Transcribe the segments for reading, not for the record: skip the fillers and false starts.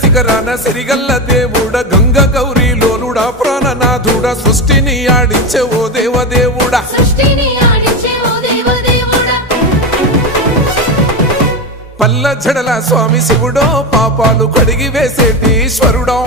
శిఖరాన సిరిగల్ల దేవుడ గంగ గౌరీ లోలుడా ప్రాణనాథుడ సృష్టిని ఆడించే ఓ దేవదేవుడా పల్ల జడల స్వామి శివుడో పాపాలు కడిగి వేసేటి ఈశ్వరుడో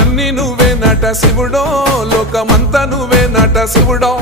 అన్ని నువ్వే నట శివుడో లోకమంతా నువ్వే నట శివుడో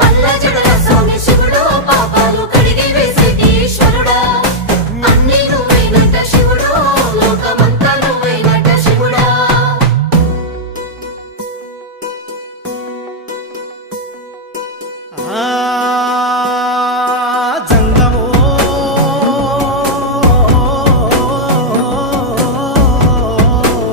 పల్ల జడల స్వామి శివుడో పాపాలు కడిగి వేసేటి ఈశ్వరుడా అన్ని నువ్వే నట శివుడో లోకమంతా నువ్వే నట శివుడా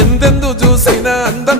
ఎందెందు చూసైనా అందం